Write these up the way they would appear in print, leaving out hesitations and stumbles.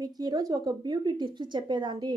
మీకు ఈరోజు ఒక బ్యూటీ టిప్స్ చెప్పేదండి.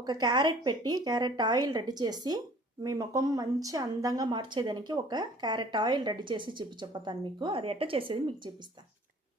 ఒక క్యారెట్ పెట్టి క్యారెట్ ఆయిల్ రెడీ చేసి మీ ముఖం మంచి అందంగా మార్చేదానికి ఒక క్యారెట్ ఆయిల్ రెడీ చేసి చెప్పతాను మీకు. అది ఎట్ట చేసేది మీకు చూపిస్తాను.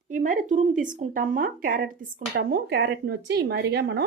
ఈ మరి తురుము తీసుకుంటామా, క్యారెట్ తీసుకుంటాము. క్యారెట్ని వచ్చి ఈ మరిగా మనం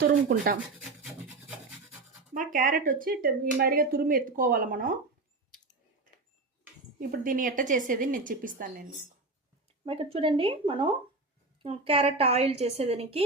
తురుముకుంటాం. మా క్యారెట్ వచ్చి ఈ మరిగా తురుము ఎత్తుకోవాలి మనం. ఇప్పుడు దీన్ని ఎట్ట చేసేది నేను చూపిస్తాను. నేను ఇక్కడ చూడండి, మనం క్యారెట్ ఆయిల్ చేసేదానికి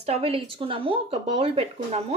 స్టవ్ వెలిగించుకున్నాము. ఒక బౌల్ పెట్టుకున్నాము.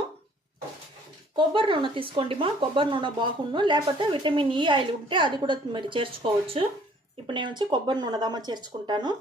కొబ్బరి నూనె తీసుకోండి మా. కొబ్బరి నూనె బాగుండు, లేకపోతే విటమిన్ ఈ ఆయిల్ ఉంటే అది కూడా మీరు చేర్చుకోవచ్చు. ఇప్పుడు నేను వచ్చి కొబ్బరి నూనె దామా చేర్చుకుంటాను.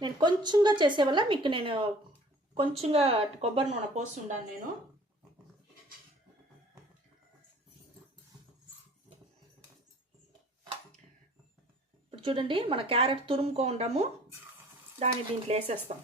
నేను కొంచెంగా చేసే వల్ల మీకు నేను కొంచెంగా కొబ్బరి నూనె పోస్తుండాను నేను. చూడండి, మన క్యారెట్ తురుముకుంటాము, దాన్ని దీంట్లో వేసేస్తాం.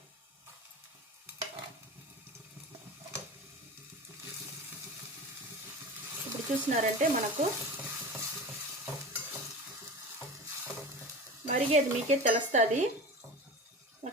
ఇప్పుడు చూసినారంటే మనకు మరిగేది మీకే తెలుస్తుంది.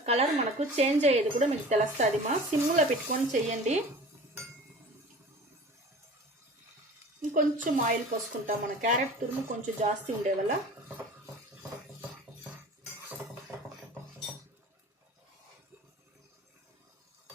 కలర్ మనకు చేంజ్ అయ్యేది కూడా మీకు తెలుస్తుంది. మా సిమ్లో పెట్టుకొని చెయ్యండి. ఇంకొంచెం ఆయిల్ పోసుకుంటాం. మన క్యారెట్ తురుము కొంచెం జాస్తి ఉండే వల్ల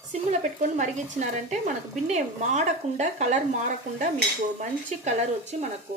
సిమ్లో పెట్టుకొని మరిగించినారంటే మనకు బిన్నె మాడకుండా, కలర్ మారకుండా మీకు మంచి కలర్ వచ్చి మనకు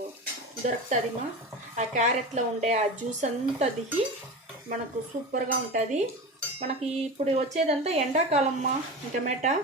దొరుకుతుంది. మా ఆ క్యారెట్లో ఉండే ఆ జ్యూస్ అంతా దిగి మనకు సూపర్గా ఉంటుంది. మనకి ఇప్పుడు వచ్చేదంతా ఎండాకాలమ్మా. టమాటా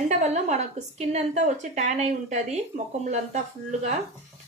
ఎండ వల్ల మనకు స్కిన్ అంతా వచ్చి ట్యాన్ అయి ఉంటుంది. ముఖంలో అంతా ఫుల్గా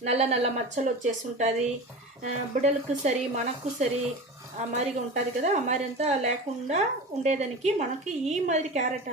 నల్ల నల్ల మచ్చలు వచ్చేసి ఉంటుంది. బిడ్డలకు సరి, మనకు సరి ఆ మాదిరిగా ఉంటుంది కదా. ఆ మాదిరి అంతా లేకుండా ఉండేదానికి మనకి ఈ మాదిరి క్యారెట్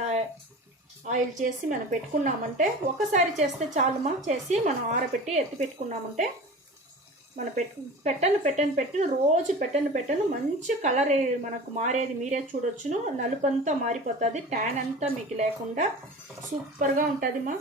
ఆయిల్ చేసి మనం పెట్టుకున్నామంటే, ఒకసారి చేస్తే చాలుమా. చేసి మనం ఆరబెట్టి ఎత్తి పెట్టుకున్నామంటే మనం పెట్టను రోజు పెట్టను మంచి కలర్ మనకు మారేది మీరే చూడొచ్చును. నలుపు అంతా మారిపోతుంది, ట్యాన్ అంతా మీకు లేకుండా సూపర్గా ఉంటుంది మా.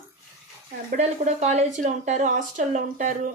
బిడ్డలు కూడా కాలేజీలో ఉంటారు, హాస్టల్లో ఉంటారు,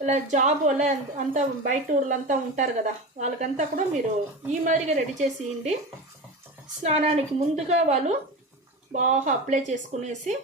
ఇలా జాబ్ వల్ల అంతా బయట ఊర్లంతా ఉంటారు కదా, వాళ్ళకంతా కూడా మీరు ఈ మాదిరిగా రెడీ చేసి ఇవ్వండి. స్నానానికి ముందుగా వాళ్ళు బాగా అప్లై చేసుకునేసి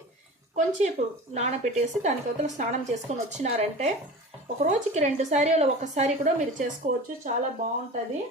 కొంచెంసేపు నానబెట్టేసి దానికి అవతల స్నానం చేసుకొని వచ్చినారంటే ఒక రోజుకి 2 సార్లు ఒకసారి కూడా మీరు చేసుకోవచ్చు. చాలా బాగుంటుంది.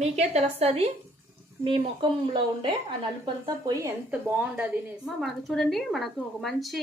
మీకే తెలుస్తుంది మీ ముఖంలో ఉండే ఆ నలుపంతా పోయి ఎంత బాగుంటుంది అనేసి. మనకు చూడండి, మనకు ఒక మంచి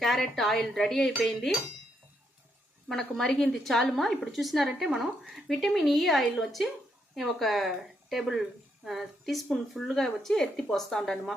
క్యారెట్ ఆయిల్ రెడీ అయిపోయింది. మనకు మరిగింది చాలుమా. ఇప్పుడు చూసినారంటే మనం విటమిన్ ఈ ఆయిల్ వచ్చి ఒక టీ స్పూన్ ఫుల్గా వచ్చి ఎత్తి పోస్తూ ఉంటానమ్మా.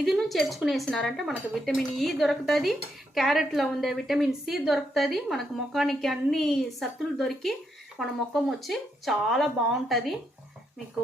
ఇది నుంచి చేర్చుకునేసినారంటే మనకు విటమిన్ ఈ దొరుకుతుంది, క్యారెట్లో ఉండే విటమిన్ సి దొరుకుతుంది. మనకు ముఖానికి అన్ని సత్తులు దొరికి మన ముఖం వచ్చి చాలా బాగుంటుంది. మీకు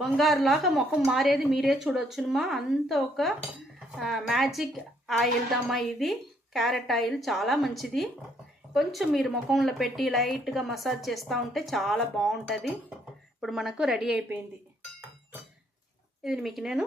బంగారులాగా ముఖం మారేది మీరే చూడొచ్చునమ్మా. అంత ఒక మ్యాజిక్ ఆయిల్ దమ్మా ఇది. క్యారెట్ ఆయిల్ చాలా మంచిది. కొంచెం మీరు ముఖంలో పెట్టి లైట్గా మసాజ్ చేస్తూ ఉంటే చాలా బాగుంటుంది. ఇప్పుడు మనకు రెడీ అయిపోయింది. ఇది మీకు నేను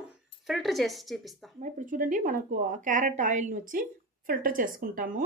ఫిల్టర్ చేసి చూపిస్తాను. ఇప్పుడు చూడండి, మనకు క్యారెట్ ఆయిల్ని వచ్చి ఫిల్టర్ చేసుకుంటాము.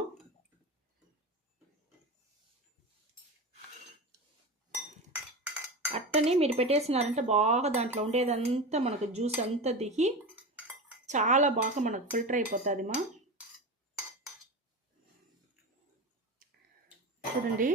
అట్టని మీరు పెట్టేసినారంటే బాగా దాంట్లో ఉండేదంతా మనకు జ్యూస్ అంతా దిగి చాలా బాగా మనకు ఫిల్టర్ అయిపోతుంది మా. చూడండి,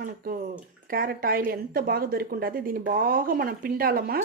మనకు క్యారెట్ ఆయిల్ ఎంత బాగా దొరికిండది. దీన్ని బాగా మనం పిండాలమ్మా.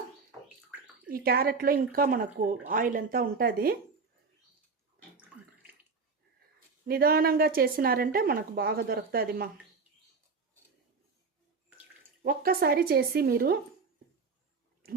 ఈ క్యారెట్లో ఇంకా మనకు ఆయిల్ అంతా ఉంటుంది. నిదానంగా చేసినారంటే మనకు బాగా దొరుకుతుంది మా. ఒక్కసారి చేసి మీరు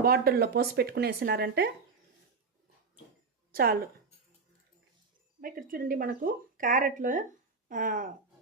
బాటిల్లో పోసి పెట్టుకునేసినారంటే చాలు. ఇక్కడ చూడండి, మనకు క్యారెట్లో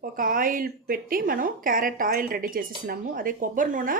ఒక ఆయిల్ పెట్టి మనం క్యారెట్ ఆయిల్ రెడీ చేసేసినాము. అదే కొబ్బరి నూనె,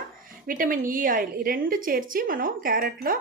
విటమిన్ ఈ ఆయిల్, ఈ 2 చేర్చి మనం క్యారెట్లో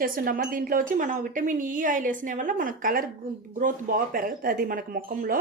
చేస్తున్నాము. దీంట్లో వచ్చి మనం విటమిన్ ఈ ఆయిల్ వేసిన వల్ల మనకు కలర్ గ్రోత్ బాగా పెరుగుతుంది మనకు ముఖంలో.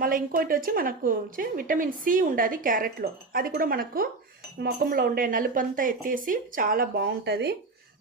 మళ్ళీ ఇంకోటి వచ్చి మనకు వచ్చి విటమిన్ సి ఉండదు క్యారెట్లో. అది కూడా మనకు ముఖంలో ఉండే నలుపంతా ఎత్తేసి చాలా బాగుంటుంది.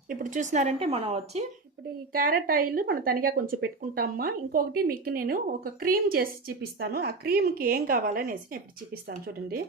ఇప్పుడు చూసినారంటే మనం వచ్చి ఇప్పుడు ఈ క్యారెట్ ఆయిల్ మనం తనిగా కొంచెం పెట్టుకుంటామమ్మా. ఇంకొకటి మీకు నేను ఒక క్రీమ్ చేసి చూపిస్తాను. ఆ క్రీమ్కి ఏం కావాలనేసి నేను ఇప్పుడు చూపిస్తాను. చూడండి,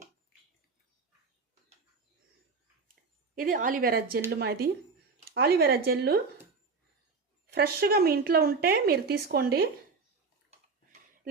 ఇది ఆలివేరా జెల్ మాది. ఆలివేరా జెల్లు ఫ్రెష్గా మీ ఇంట్లో ఉంటే మీరు తీసుకోండి,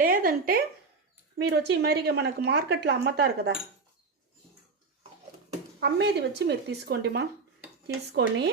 లేదంటే మీరు వచ్చి మరిగా మనకు మార్కెట్లో అమ్ముతారు కదా, అమ్మేది వచ్చి మీరు తీసుకోండి మా. తీసుకొని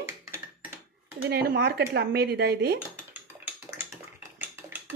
ఇది నేను మార్కెట్లో అమ్మేది ఇది.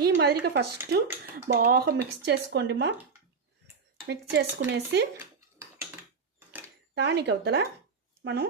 ఈ మాదిరిగా ఫస్ట్ బాగా మిక్స్ చేసుకోండి మా. మిక్స్ చేసుకునేసి దానికి అవతల మనం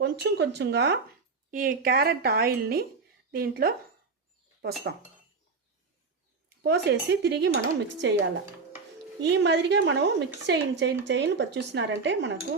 కొంచెం కొంచెంగా ఈ క్యారెట్ ఆయిల్ని దీంట్లో పోస్తాం. పోసేసి తిరిగి మనం మిక్స్ చేయాలి. ఈ మాదిరిగా మనం మిక్స్ చేయని చూసినారంటే మనకు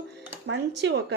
మంచి ఒక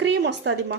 క్రీమ్ వస్తుంది మా.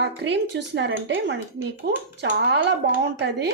ఆ క్రీమ్ చూసినారంటే మీకు చాలా బాగుంటుంది.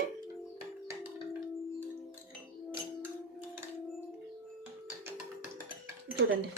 చూడండి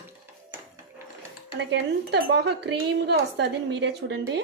మనకి ఎంత బాగా క్రీమ్గా వస్తుంది, మీరే చూడండి.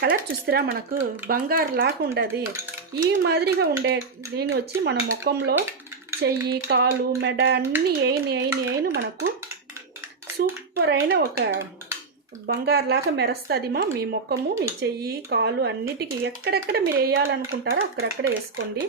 కలర్ చూస్తారా మనకు బంగారు లాగా ఉండదు. ఈ మాదిరిగా ఉండే దీని వచ్చి మన ముఖంలో చెయ్యి, కాలు, మెడ అన్నీ అయిన మనకు సూపర్ అయిన ఒక బంగారు లాగా మెరుస్తుంది మా. మీ ముఖము, మీ చెయ్యి, కాలు అన్నిటికీ ఎక్కడెక్కడ మీరు వేయాలనుకుంటారో అక్కడక్కడ వేసుకోండి.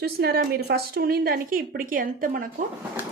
చూసినారా మీరు ఫస్ట్ ఉనిన దానికి ఇప్పటికి ఎంత మనకు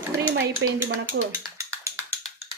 క్రీమ్ అయిపోయింది. మనకు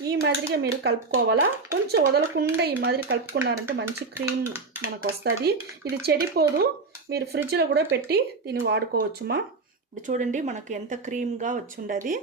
ఈ మాదిరిగా మీరు కలుపుకోవాలా, కొంచెం వదలకుండా ఈ మాదిరి కలుపుకున్నారంటే మంచి క్రీమ్ మనకు వస్తుంది. ఇది చెడిపోదు, మీరు ఫ్రిడ్జ్లో కూడా పెట్టి దీన్ని వాడుకోవచ్చు మా. ఇప్పుడు చూడండి మనకు ఎంత క్రీమ్గా వచ్చి ఉండదు,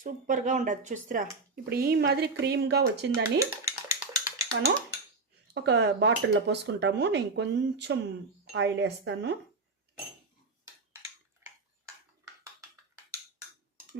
సూపర్గా ఉండదు. చూస్తారా ఇప్పుడు ఈ మాదిరి క్రీమ్గా వచ్చిందని మనం ఒక బాటిల్లో పోసుకుంటాము. నేను కొంచెం ఆయిల్ వేస్తాను.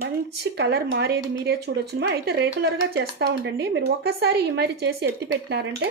మంచి కలర్ మారేది మీరే చూడొచ్చుమా. అయితే రెగ్యులర్గా చేస్తూ ఉండండి. మీరు ఒక్కసారి ఈ మరి చేసి ఎత్తి పెట్టినారంటే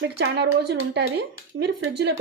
మీకు చాలా రోజులు ఉంటుంది. మీరు ఫ్రిడ్జ్లో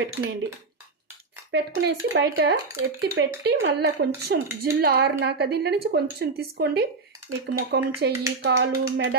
పెట్టుకునేసి బయట ఎత్తి పెట్టి మళ్ళీ కొంచెం జిల్లు ఆరినాక దీంట్లో నుంచి కొంచెం తీసుకోండి. మీకు ముఖం, చెయ్యి, కాలు, మెడ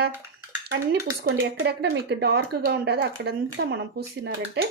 అన్నీ పూసుకోండి. ఎక్కడెక్కడ మీకు డార్క్గా ఉండదు అక్కడంతా మనం పూసినారంటే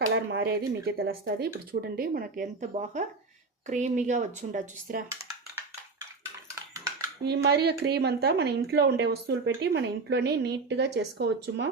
కలర్ మారేది మీకే తెలుస్తుంది. ఇప్పుడు చూడండి మనకి ఎంత బాగా క్రీమీగా వచ్చి ఉండదు. చూస్తారా ఈ మాదిరిగా క్రీమ్ అంతా మన ఇంట్లో ఉండే వస్తువులు పెట్టి మన ఇంట్లోనే నీట్గా చేసుకోవచ్చుమా.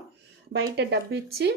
బయట డబ్బు ఇచ్చి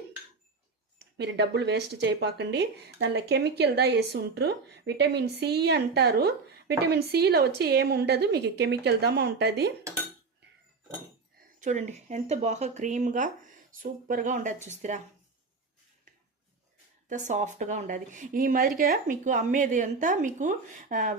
మీరు డబ్బులు వేస్ట్ చేయపాకండి. దానిలో కెమికల్దా వేసి ఉంటారు. విటమిన్ సి అంటారు. విటమిన్ సిలో వచ్చి ఏమి ఉండదు, మీకు కెమికల్దామా ఉంటుంది. చూడండి ఎంత బాగా క్రీమ్గా సూపర్గా ఉండదు. చూస్తారా ఎంత సాఫ్ట్గా ఉండదు. ఈ మాదిరిగా మీకు అమ్మేది అంతా మీకు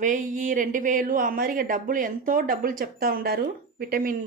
1000, 2000 ఆ మాదిరిగా ఎంతో డబ్బులు చెప్తా ఉండారు. విటమిన్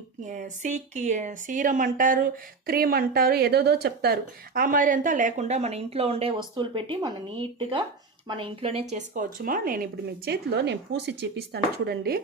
సికి సీరం అంటారు, క్రీమ్ అంటారు, ఏదోదో చెప్తారు. ఆ మాదిరి అంతా లేకుండా మన ఇంట్లో ఉండే వస్తువులు పెట్టి మనం నీట్గా మన ఇంట్లోనే చేసుకోవచ్చుమా. నేను ఇప్పుడు మీ చేతిలో నేను పూసి చూపిస్తాను. చూడండి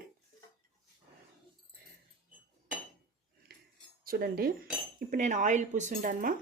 ఇప్పుడు నేను ఆయిల్ పూసుంటానమ్మా.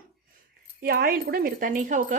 ఈ ఆయిల్ కూడా మీరు తనీగా ఒక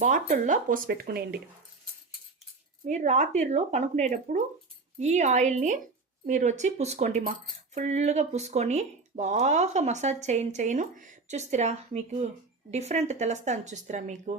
బాటిల్లో పోసి పెట్టుకునేయండి. మీరు రాత్రిలో పనుకునేటప్పుడు ఈ ఆయిల్ని మీరు వచ్చి పూసుకోండి మా. ఫుల్గా పూసుకొని బాగా మసాజ్ చేయను చూస్తారా మీకు డిఫరెంట్ తెలుస్తాను. చూస్తారా మీకు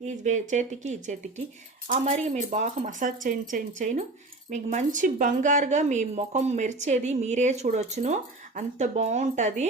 ఈ చేతికి ఆ మరి మీరు బాగా మసాజ్ చేయను మీకు మంచి బంగారుగా మీ ముఖం మెరిచేది మీరే చూడవచ్చును. అంత బాగుంటుంది.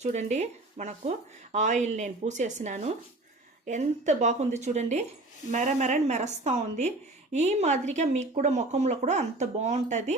చూడండి మనకు ఆయిల్ నేను పూసేసినాను. ఎంత బాగుంది చూడండి, మెరస్తూ ఉంది. ఈ మాదిరిగా మీకు కూడా ముఖంలో కూడా అంత బాగుంటుంది.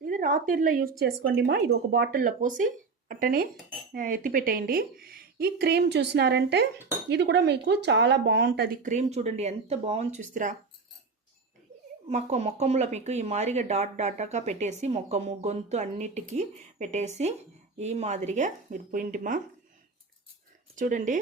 ఇది రాత్రిలో యూజ్ చేసుకోండి మా. ఇది ఒక బాటిల్లో పోసి అట్టనే ఎత్తిపెట్టేయండి. ఈ క్రీమ్ చూసినారంటే ఇది కూడా మీకు చాలా బాగుంటుంది. క్రీమ్ చూడండి ఎంత బాగుంది. చూస్తారా ముఖంలో మీకు ఈ మాదిరిగా డాట్గా పెట్టేసి ముఖము, గొంతు అన్నిటికీ పెట్టేసి ఈ మాదిరిగా మీరు పోయింటిమా. చూడండి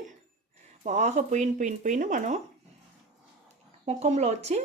బాగా పోయిన మనం ముఖంలో వచ్చి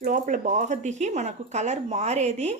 లోపల బాగా దిగి మనకు కలర్ మారేది.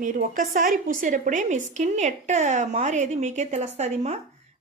మీరు ఒక్కసారి పూసేటప్పుడే మీ స్కిన్ ఎట్ట మారేది మీకే తెలుస్తుందిమా.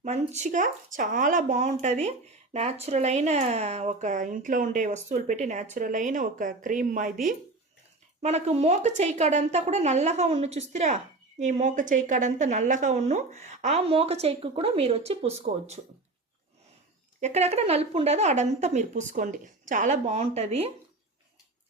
మంచిగా చాలా బాగుంటుంది. న్యాచురల్ అయిన ఒక ఇంట్లో ఉండే వస్తువులు పెట్టి న్యాచురల్ అయిన ఒక క్రీమ్ ఇది. మనకు మోక చేయి కాడంతా కూడా నల్లగా ఉన్న చూస్తారా ఈ మోక చెయ్యి కాడంతా నల్లగా ఆ మోక చెయ్యికి కూడా మీరు వచ్చి పూసుకోవచ్చు. ఎక్కడెక్కడ నలుపు ఉండదో అడంతా మీరు పూసుకోండి, చాలా బాగుంటుంది.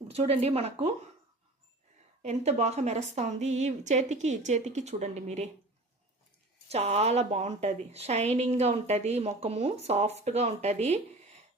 ఇప్పుడు చూడండి మనకు ఎంత బాగా మెరుస్తూ ఉంది. ఈ చేతికి చూడండి మీరే, చాలా బాగుంటుంది. షైనింగ్గా ఉంటుంది, ముఖము సాఫ్ట్గా ఉంటుంది,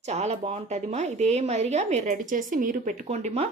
చాలా బాగుంటుంది మా. ఇదే మాదిరిగా మీరు రెడీ చేసి మీరు పెట్టుకోండి మా.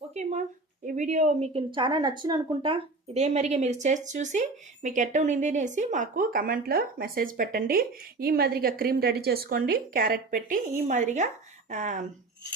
ఓకే మా, ఈ వీడియో మీకు చాలా నచ్చింది అనుకుంటా. ఇదే మరిగా మీరు చేసి చూసి మీకు ఎట్ట ఉండింది అనేసి మాకు కమెంట్లో మెసేజ్ పెట్టండి. ఈ మాదిరిగా క్రీమ్ రెడీ చేసుకోండి, క్యారెట్ పెట్టి. ఈ మాదిరిగా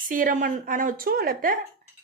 సీరం అనవచ్చు, లేకపోతే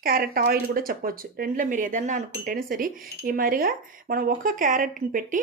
క్యారెట్ ఆయిల్ కూడా చెప్పవచ్చు. రెండులో మీరు ఏదన్నా అనుకుంటేనే సరే. ఈ మాదిరిగా మనం ఒక క్యారెట్ని పెట్టి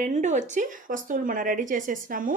2 వస్తువులు మనం రెడీ చేసేసినాము.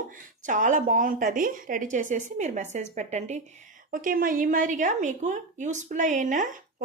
చాలా బాగుంటుంది. రెడీ చేసేసి మీరు మెసేజ్ పెట్టండి. ఓకే మా, ఈ మాదిరిగా మీకు యూస్ఫుల్ అయిన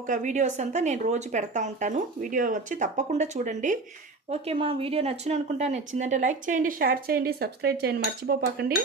ఒక వీడియోస్ అంతా నేను రోజు పెడతా ఉంటాను. వీడియో తప్పకుండా చూడండి. ఓకే మా, వీడియో నచ్చిందంటే లైక్ చేయండి, షేర్ చేయండి, సబ్స్క్రైబ్ చేయండి మర్చిపోకండి.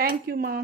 థ్యాంక్ యూ మా.